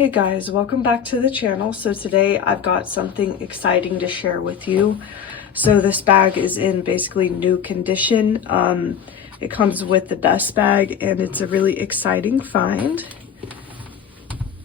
Hey guys, welcome back to the channel. So today I've got something exciting to share with you. So this bag is in basically new condition. It comes with the dust bag and it's a really exciting find.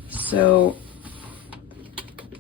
So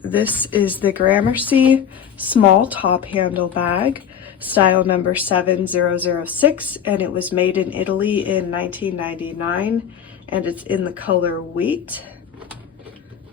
this is the Gramercy small top handle bag, style number 7006, and it was made in Italy in 1999, and it's in the color wheat.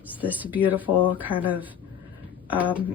It's this beautiful kind of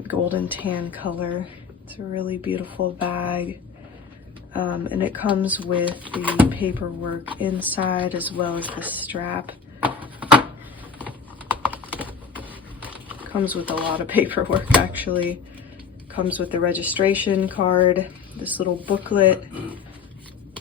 golden tan color. It's a really beautiful bag, and it comes with the paperwork inside as well as the strap. Comes with a lot of paperwork actually. Comes with the registration card, this little booklet,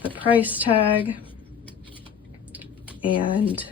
the price tag, and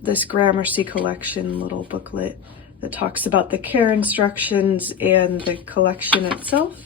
this Gramercy collection little booklet that talks about the care instructions and the collection itself.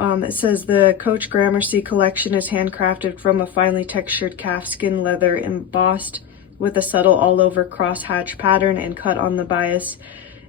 It says the Coach Gramercy collection is handcrafted from a finely textured calfskin leather embossed with a subtle all-over crosshatch pattern and cut on the bias.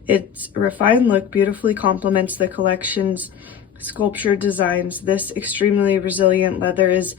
Its refined look beautifully complements the collection's sculptured designs. This extremely resilient leather is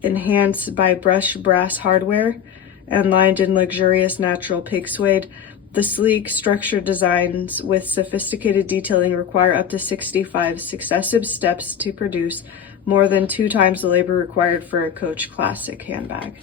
enhanced by brushed brass hardware and lined in luxurious natural pig suede. The sleek, structured designs with sophisticated detailing require up to 65 successive steps to produce, more than 2 times the labor required for a Coach Classic handbag.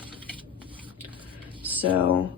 So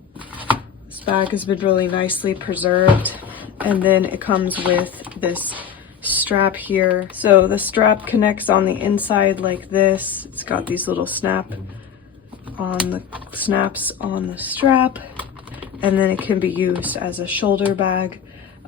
this bag has been really nicely preserved, and then it comes with this strap here. So the strap connects on the inside like this. It's got these little snaps on the strap, and then it can be used as a shoulder bag,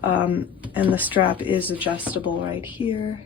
and the strap is adjustable right here.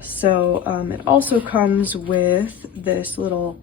So it also comes with this little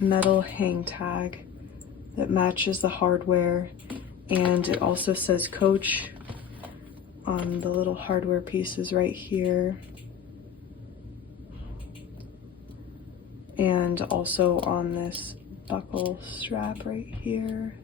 metal hang tag that matches the hardware, and it also says Coach on the little hardware pieces right here, and also on this buckle strap right here.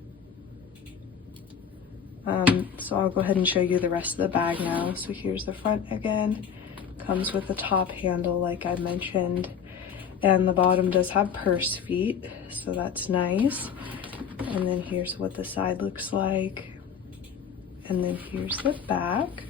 So I'll go ahead and show you the rest of the bag now. So here's the front again. Comes with the top handle like I mentioned, and the bottom does have purse feet, so that's nice. And then here's what the side looks like, and then here's the back.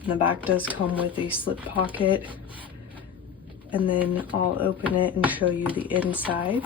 And the back does come with a slip pocket, and then I'll open it and show you the inside.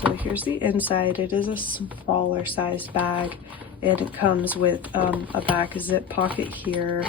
So here's the inside. It is a smaller sized bag, and it comes with a back zip pocket here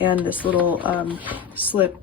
and this little slip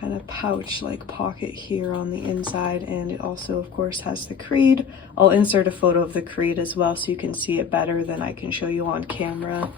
kind of pouch like pocket here on the inside, and it also of course has the creed. I'll insert a photo of the creed as well so you can see it better than I can show you on camera.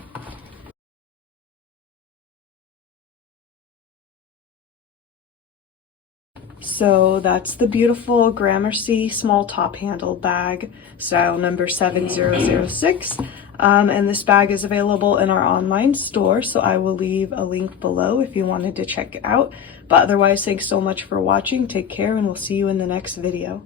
So that's the beautiful Gramercy small top handle bag, style number 7006. And this bag is available in our online store, so I will leave a link below if you wanted to check it out. But otherwise, thanks so much for watching. Take care, and we'll see you in the next video.